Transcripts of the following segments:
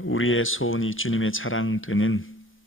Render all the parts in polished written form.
우리의 소원이 주님의 자랑되는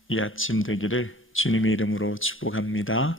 이 아침 되기를 주님의 이름으로 축복합니다.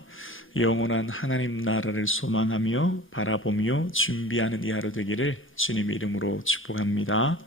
영원한 하나님 나라를 소망하며 바라보며 준비하는 이 하루 되기를 주님의 이름으로 축복합니다.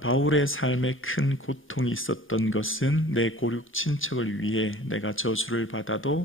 바울의 삶에 큰 고통이 있었던 것은 내 고륙 친척을 위해 내가 저주를 받아도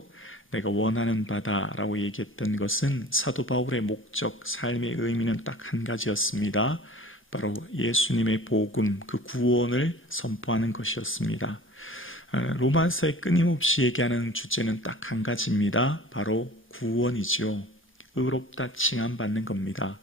내가 원하는 바다라고 얘기했던 것은 사도 바울의 목적, 삶의 의미는 딱 한 가지였습니다. 바로 예수님의 복음, 그 구원을 선포하는 것이었습니다. 로마서에 끊임없이 얘기하는 주제는 딱 한 가지입니다. 바로 구원이죠. 의롭다 칭함받는 겁니다.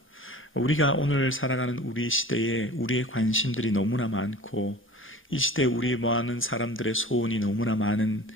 우리가 오늘 살아가는 우리 시대에 우리의 관심들이 너무나 많고 이 시대에 우리 많은 사람들의 소원이 너무나 많은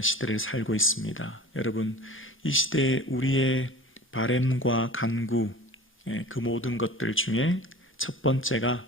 시대를 살고 있습니다. 여러분, 이 시대에 우리의 바램과 간구, 그 모든 것들 중에 첫 번째가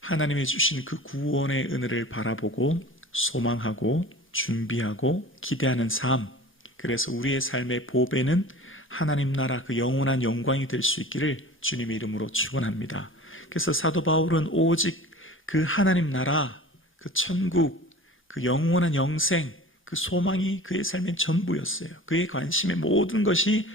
하나님이 주신 그 구원의 은혜를 바라보고 소망하고 준비하고 기대하는 삶. 그래서 우리의 삶의 보배는 하나님 나라 그 영원한 영광이 될 수 있기를 주님의 이름으로 축원합니다. 그래서 사도 바울은 오직 그 하나님 나라, 그 천국, 그 영원한 영생, 그 소망이 그의 삶의 전부였어요. 그의 관심의 모든 것이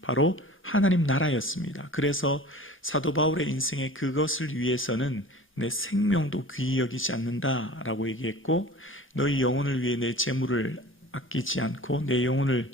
바로 하나님 나라였습니다. 그래서 사도 바울의 인생에 그것을 위해서는 내 생명도 귀히 여기지 않는다라고 얘기했고, 너희 영혼을 위해 내 재물을 아끼지 않고 내 영혼을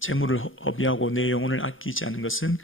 재물을 허비하고 내 영혼을 아끼지 않은 것은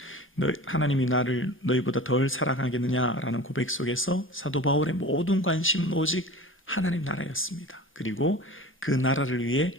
하나님이 나를 너희보다 덜 사랑하겠느냐라는 고백 속에서 사도 바울의 모든 관심은 오직 하나님 나라였습니다. 그리고 그 나라를 위해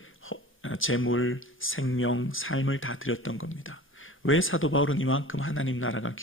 재물, 생명, 삶을 다 드렸던 겁니다. 왜 사도 바울은 이만큼 하나님 나라가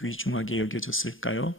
귀중하게 여겨졌을까요?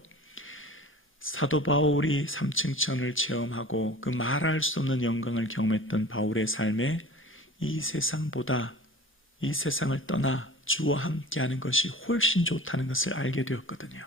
사도 바울이 삼층천을 체험하고 그 말할 수 없는 영광을 경험했던 바울의 삶에 이 세상보다 이 세상을 떠나 주와 함께하는 것이 훨씬 좋다는 것을 알게 되었거든요.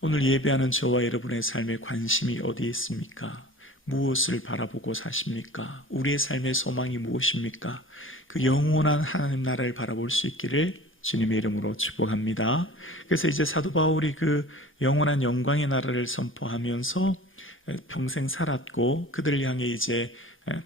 오늘 예배하는 저와 여러분의 삶에 관심이 어디에 있습니까? 무엇을 바라보고 사십니까? 우리의 삶의 소망이 무엇입니까? 그 영원한 하나님 나라를 바라볼 수 있기를 주님의 이름으로 축복합니다. 그래서 이제 사도 바울이 그 영원한 영광의 나라를 선포하면서 평생 살았고 그들을 향해 이제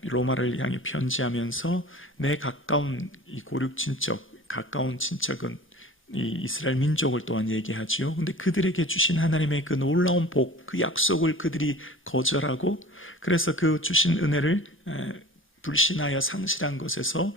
로마를 향해 편지하면서 내 가까운 이 고륙 친척, 가까운 친척은 이 이스라엘 민족을 또한 얘기하지요. 근데 그들에게 주신 하나님의 그 놀라운 복, 그 약속을 그들이 거절하고 그래서 그 주신 은혜를 불신하여 상실한 것에서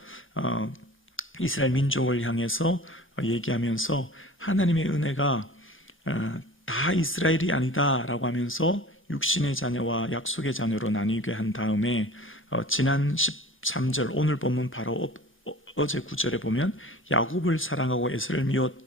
이스라엘 민족을 향해서 얘기하면서 하나님의 은혜가 다 이스라엘이 아니다라고 하면서 육신의 자녀와 약속의 자녀로 나뉘게 한 다음에 지난 13절 오늘 본문 바로 어제 9절에 보면 야곱을 사랑하고 에서를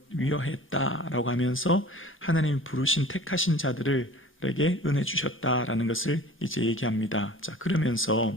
미워했다라고 하면서 하나님이 부르신 택하신 자들에게 은혜 주셨다라는 것을 이제 얘기합니다. 자, 그러면서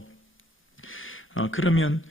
그러면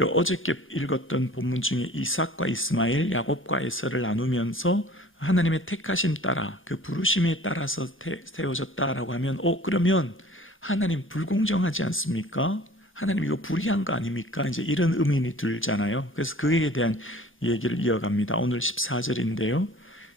어저께 읽었던 본문 중에 이삭과 이스마엘, 야곱과 에서를 나누면서 하나님의 택하심 따라 그 부르심에 따라서 세워졌다라고 하면 그러면 하나님 불공정하지 않습니까? 하나님 이거 불의한 거 아닙니까? 이제 이런 의문이 들잖아요. 그래서 그에 대한 얘기를 이어갑니다. 오늘 14절인데요.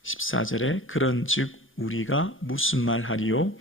14절에 그런즉 우리가 무슨 말 하리요?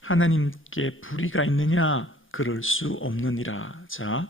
하나님께 불의가 있느냐? 그럴 수 없느니라. 자,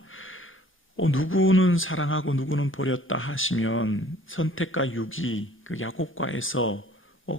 누구는 사랑하고 누구는 버렸다 하시면 선택과 유기, 그 야곱과 에서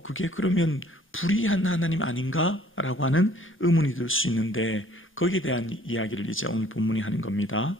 그게 그러면 불의한 하나님 아닌가? 라고 하는 의문이 들 수 있는데 거기에 대한 이야기를 이제 오늘 본문이 하는 겁니다.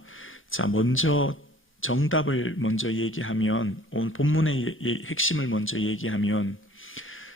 자, 먼저 정답을 먼저 얘기하면 오늘 본문의 핵심을 먼저 얘기하면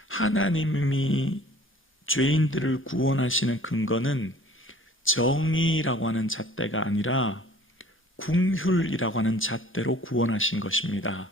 하나님이 죄인들을 구원하시는 근거는 정의라고 하는 잣대가 아니라 긍휼이라고 하는 잣대로 구원하신 것입니다.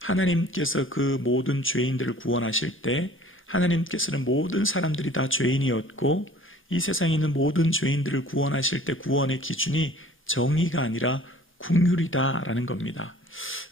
하나님께서 그 모든 죄인들을 구원하실 때 하나님께서는 모든 사람들이 다 죄인이었고 이 세상에 있는 모든 죄인들을 구원하실 때 구원의 기준이 정의가 아니라 긍휼이다라는 겁니다.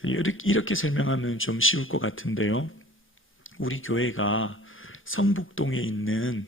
이렇게 설명하면 좀 쉬울 것 같은데요. 우리 교회가 성북동에 있는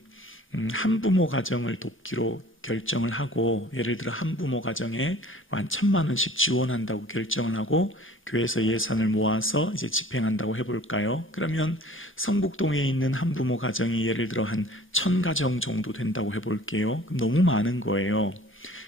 한부모 가정을 돕기로 결정을 하고, 예를 들어 한부모 가정에 1,000만 원씩 지원한다고 결정을 하고 교회에서 예산을 모아서 이제 집행한다고 해볼까요? 그러면 성북동에 있는 한부모 가정이 예를 들어 한 1,000가정 정도 된다고 해볼게요. 너무 많은 거예요.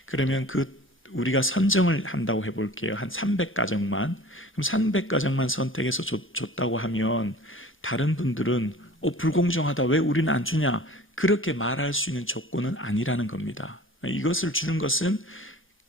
그러면 우리가 선정을 한다고 해볼게요. 한 300가정만. 그럼 300가정만 선택해서 줬다고 하면 다른 분들은 불공정하다, 왜 우리는 안 주냐, 그렇게 말할 수 있는 조건은 아니라는 겁니다. 이것을 주는 것은,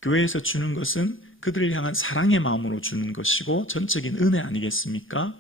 교회에서 주는 것은 그들을 향한 사랑의 마음으로 주는 것이고 전적인 은혜 아니겠습니까?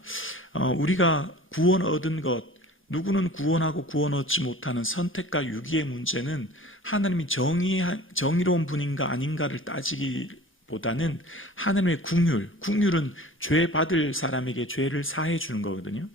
우리가 구원 얻은 것, 누구는 구원하고 구원 얻지 못하는 선택과 유기의 문제는 하나님이 정의로운 분인가 아닌가를 따지기보다는 하나님의 국률은 죄 받을 사람에게 죄를 사해 주는 거거든요.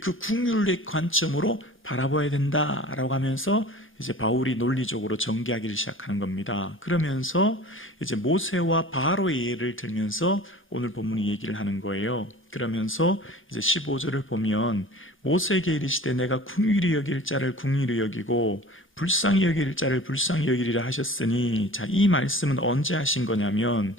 그 국률의 관점으로 바라봐야 된다라고 하면서 이제 바울이 논리적으로 전개하기를 시작하는 겁니다. 그러면서 이제 모세와 바로의 예를 들면서 오늘 본문이 얘기를 하는 거예요. 그러면서 이제 15절을 보면 모세에게 이르시되 내가 긍휼히 여길 자를 긍휼히 여기고 불쌍히 여길 자를 불쌍히 여기리라 하셨으니, 자, 이 말씀은 언제 하신 거냐면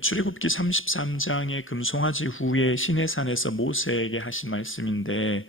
출애굽기 33장의 금송아지 후에 시내산에서 모세에게 하신 말씀인데,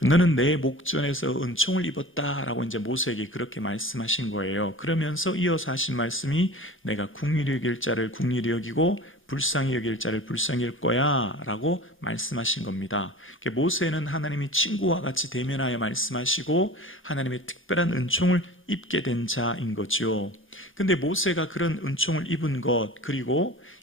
너는 내 목전에서 은총을 입었다라고 이제 모세에게 그렇게 말씀하신 거예요. 그러면서 이어서 하신 말씀이 내가 긍휼히 여길 자를 긍휼히 여기고 불쌍히 여길 자를 불쌍히 여길 거야 라고 말씀하신 겁니다. 모세는 하나님이 친구와 같이 대면하여 말씀하시고 하나님의 특별한 은총을 입게 된 자인 거죠. 근데 모세가 그런 은총을 입은 것, 그리고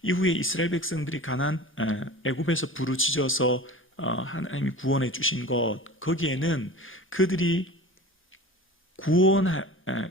이후에 이스라엘 백성들이 애굽에서 부르짖어서 하나님이 구원해 주신 것, 거기에는 그들이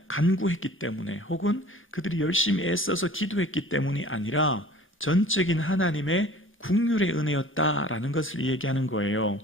간구했기 때문에, 혹은 그들이 열심히 애써서 기도했기 때문이 아니라 전적인 하나님의 긍휼의 은혜였다라는 것을 얘기하는 거예요.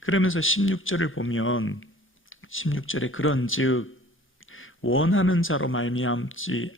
그러면서 16절을 보면 16절에 그런즉 원하는 자로 말미암지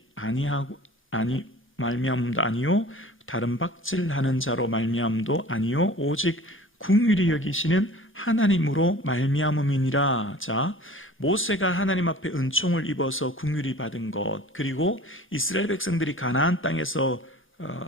말미암도 아니요 다른 박질하는 자로 말미암도 아니요 오직 긍휼히 여기시는 하나님으로 말미암음이니라. 자, 모세가 하나님 앞에 은총을 입어서 긍휼히 받은 것, 그리고 이스라엘 백성들이 가나안 땅에서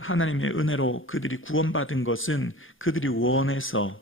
하나님의 은혜로 그들이 구원받은 것은 그들이 원해서,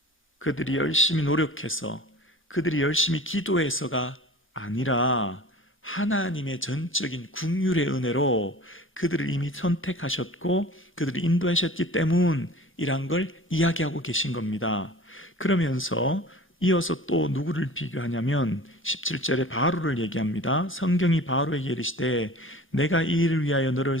그들이 열심히 노력해서, 그들이 열심히 기도해서가 아니라 하나님의 전적인 긍휼의 은혜로 그들을 이미 선택하셨고 그들을 인도하셨기 때문이란 걸 이야기하고 계신 겁니다. 그러면서 이어서 또 누구를 비교하냐면 17절에 바로를 얘기합니다. 성경이 바로에게 이르시되 내가 이 일을 위하여 너를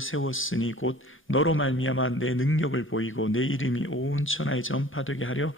세웠으니 곧 너로 말미암아 내 능력을 보이고 내 이름이 온 천하에 전파되게 하려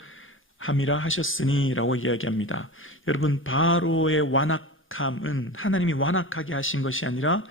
함이라 하셨으니 라고 이야기합니다. 여러분, 바로의 완악함은 하나님이 완악하게 하신 것이 아니라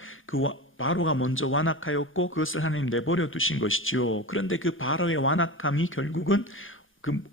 바로가 먼저 완악하였고 그것을 하나님 내버려 두신 것이죠. 그런데 그 바로의 완악함이 결국은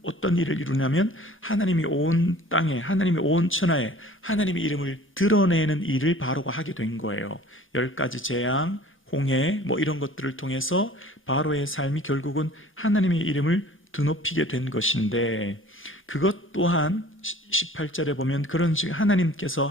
어떤 일을 이루냐면 하나님이 온 땅에, 하나님이 온 천하에 하나님의 이름을 드러내는 일을 바로가 하게 된 거예요. 10가지 재앙, 홍해 이런 것들을 통해서 바로의 삶이 결국은 하나님의 이름을 드높이게 된 것인데, 그것 또한 18절에 보면 그런즉 하나님께서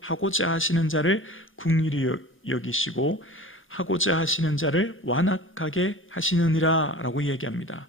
하고자 하시는 자를 긍휼히 여기시고 하고자 하시는 자를 완악하게 하시느니라 라고 얘기합니다.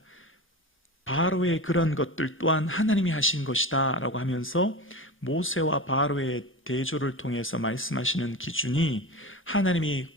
바로의 그런 것들 또한 하나님이 하신 것이다 라고 하면서 모세와 바로의 대조를 통해서 말씀하시는 기준이 하나님의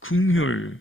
긍휼,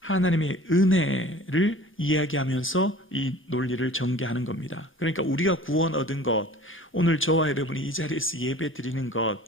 하나님의 은혜를 이야기하면서 이 논리를 전개하는 겁니다. 그러니까 우리가 구원 얻은 것, 오늘 저와 여러분이 이 자리에서 예배 드리는 것,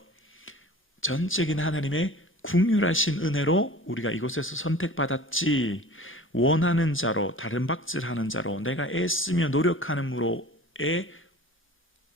전적인 하나님의 긍휼하신 은혜로 우리가 이곳에서 선택받았지, 원하는 자로, 다른 박질하는 자로, 내가 애쓰며 노력하는으로의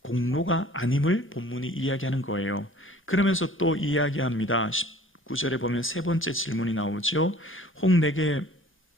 공로가 아님을 본문이 이야기하는 거예요. 그러면서 또 이야기합니다. 19절에 보면 세 번째 질문이 나오죠. 혹 내게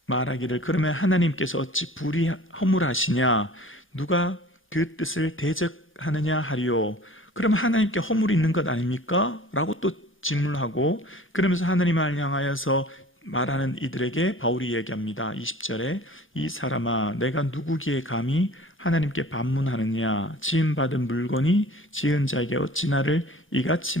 말하기를 그러면 하나님께서 어찌 불이 허물하시냐, 누가 그 뜻을 대적하느냐 하리요. 그럼 하나님께 허물이 있는 것 아닙니까? 라고 또 질문하고, 그러면서 하나님을 향하여서 말하는 이들에게 바울이 얘기합니다. 20절에 이 사람아 내가 누구기에 감히 하나님께 반문하느냐, 지음받은 물건이 지은 자에게 어찌 나를 이같이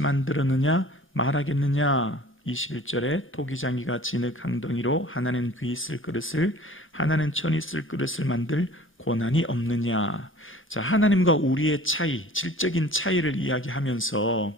만들었느냐 말하겠느냐. 21절에 토기장이가 진흙 항덩이로 하나는 귀 있을 그릇을 하나는 천 있을 그릇을 만들 고난이 없느냐. 자, 하나님과 우리의 차이, 질적인 차이를 이야기하면서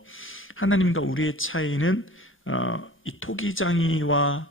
하나님과 우리의 차이는 이 토기장이와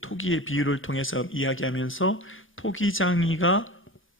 토기의 비유를 통해서 이야기하면서 토기장이가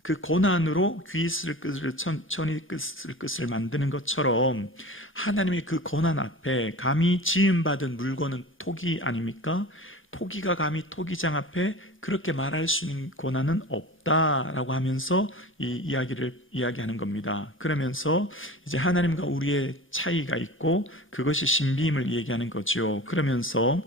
그 고난으로 귀 있을 끝을 천이 있을 끝을 만드는 것처럼 하나님의 그 고난 앞에 감히 지음받은 물건은 토기 아닙니까? 토기가 감히 토기장 앞에 그렇게 말할 수 있는 고난은 없다라고 하면서 이 이야기를 이야기하는 겁니다. 그러면서 이제 하나님과 우리의 차이가 있고 그것이 신비임을 얘기하는 거죠. 그러면서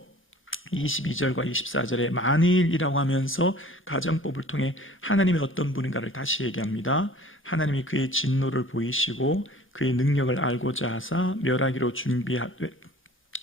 22절과 24절에 만일이라고 하면서 가정법을 통해 하나님이 어떤 분인가를 다시 얘기합니다. 하나님이 그의 진노를 보이시고 그의 능력을 알고자 하사 멸하기로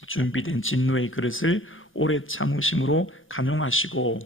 준비된 진노의 그릇을 오래 참으심으로 감용하시고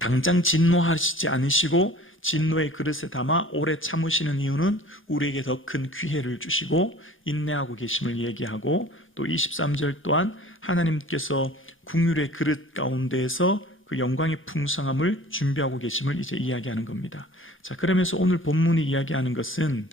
당장 진노하시지 않으시고 진노의 그릇에 담아 오래 참으시는 이유는 우리에게 더 큰 기회를 주시고 인내하고 계심을 얘기하고 또 23절 또한 하나님께서 긍휼의 그릇 가운데에서 그 영광의 풍성함을 준비하고 계심을 이제 이야기하는 겁니다. 자, 그러면서 오늘 본문이 이야기하는 것은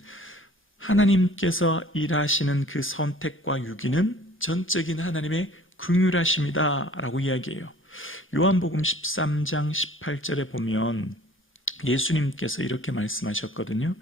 하나님께서 일하시는 그 선택과 유기는 전적인 하나님의 긍휼하심이다 라고 이야기해요. 요한복음 13장 18절에 보면 예수님께서 이렇게 말씀하셨거든요.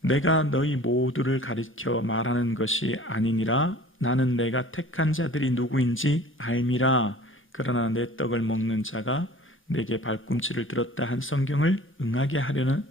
내가 너희 모두를 가리켜 말하는 것이 아니니라. 나는 내가 택한 자들이 누구인지 알미라. 그러나 내 떡을 먹는 자가 내게 발꿈치를 들었다 한 성경을 응하게 하려는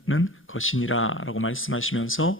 것이니라 라고 말씀하시면서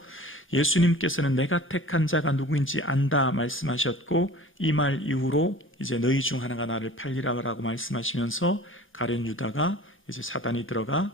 예수님께서는 내가 택한 자가 누구인지 안다 말씀하셨고 이 말 이후로 이제 너희 중 하나가 나를 팔리라고 말씀하시면서 가룟 유다가 이제 사단이 들어가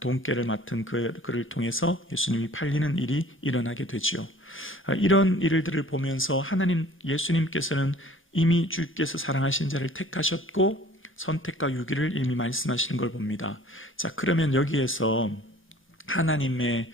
돈깨를 맡은 그를 통해서 예수님이 팔리는 일이 일어나게 되죠. 이런 일들을 보면서 예수님께서는 이미 주께서 사랑하신 자를 택하셨고 선택과 유기를 이미 말씀하시는 걸 봅니다. 자, 그러면 여기에서 하나님의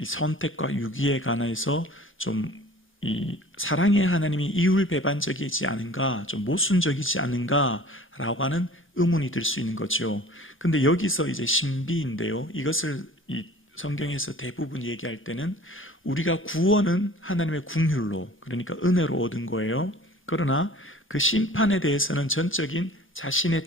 이 선택과 유기에 관해서 좀 이 사랑의 하나님이 이율배반적이지 않은가, 좀 모순적이지 않은가라고 하는 의문이 들 수 있는 거죠. 근데 여기서 이제 신비인데요. 이것을 이 성경에서 대부분 얘기할 때는 우리가 구원은 하나님의 긍휼로, 그러니까 은혜로 얻은 거예요. 그러나 그 심판에 대해서는 전적인 자신의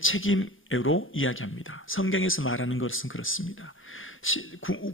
책임으로 이야기합니다. 성경에서 말하는 것은 그렇습니다.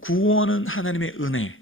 구원은 하나님의 은혜,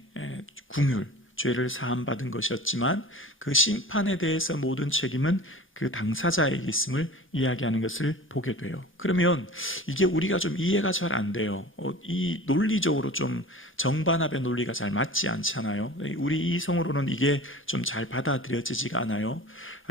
긍휼, 죄를 사함받은 것이었지만 그 심판에 대해서 모든 책임은 그 당사자에게 있음을 이야기하는 것을 보게 돼요. 그러면 이게 우리가 좀 이해가 잘 안 돼요. 이 논리적으로 좀 정반합의 논리가 잘 맞지 않잖아요. 우리 이성으로는 이게 좀 잘 받아들여지지가 않아요.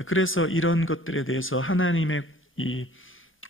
그래서 이런 것들에 대해서 하나님의 이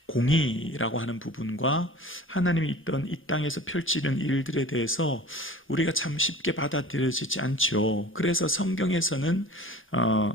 공의라고 하는 부분과 하나님이 있던 이 땅에서 펼치는 일들에 대해서 우리가 참 쉽게 받아들여지지 않죠. 그래서 성경에서는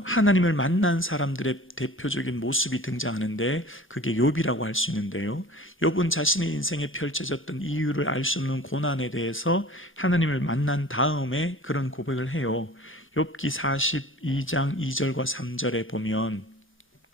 하나님을 만난 사람들의 대표적인 모습이 등장하는데 그게 욥이라고 할 수 있는데요. 욥은 자신의 인생에 펼쳐졌던 이유를 알 수 없는 고난에 대해서 하나님을 만난 다음에 그런 고백을 해요. 욥기 42장 2절과 3절에 보면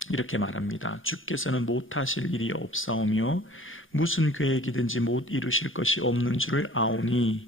이렇게 말합니다. 주께서는 못하실 일이 없사오며 무슨 계획이든지 못 이루실 것이 없는 줄을 아오니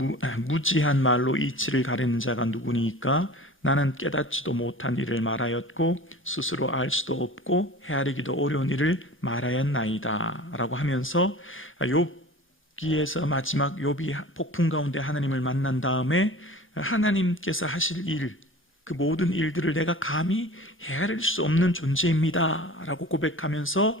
무지한 말로 이치를 가리는 자가 누구니까 나는 깨닫지도 못한 일을 말하였고 스스로 알 수도 없고 헤아리기도 어려운 일을 말하였나이다 라고 하면서 욥기에서 마지막 욥이 폭풍 가운데 하나님을 만난 다음에 하나님께서 하실 일, 그 모든 일들을 내가 감히 헤아릴 수 없는 존재입니다 라고 고백하면서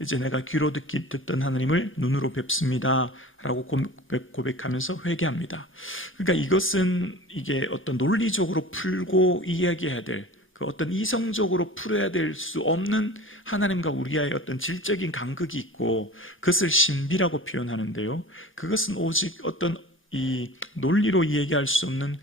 이제 내가 귀로 듣던 하나님을 눈으로 뵙습니다 라고 고백하면서 회개합니다. 그러니까 이것은 이게 어떤 논리적으로 풀고 이야기해야 될, 그 어떤 이성적으로 풀어야 될 수 없는 하나님과 우리의 어떤 질적인 간극이 있고 그것을 신비라고 표현하는데요. 그것은 오직 어떤 이 논리로 얘기할 수 없는,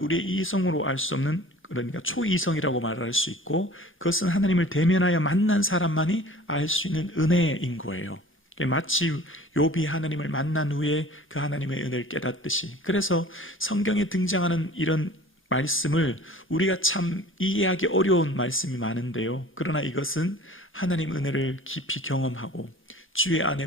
우리의 이성으로 알 수 없는, 그러니까 초이성이라고 말할 수 있고 그것은 하나님을 대면하여 만난 사람만이 알 수 있는 은혜인 거예요. 마치 욥이 하나님을 만난 후에 그 하나님의 은혜를 깨닫듯이. 그래서 성경에 등장하는 이런 말씀을 우리가 참 이해하기 어려운 말씀이 많은데요. 그러나 이것은 하나님 은혜를 깊이 경험하고 주의 안에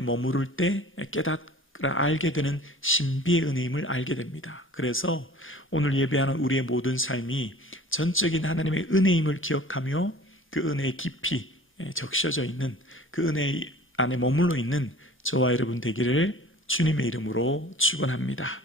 머무를 때 깨닫고 알게 되는 신비의 은혜임을 알게 됩니다. 그래서 오늘 예배하는 우리의 모든 삶이 전적인 하나님의 은혜임을 기억하며 그 은혜에 깊이 적셔져 있는 그 은혜 안에 머물러 있는 저와 여러분 되기를 주님의 이름으로 축원합니다.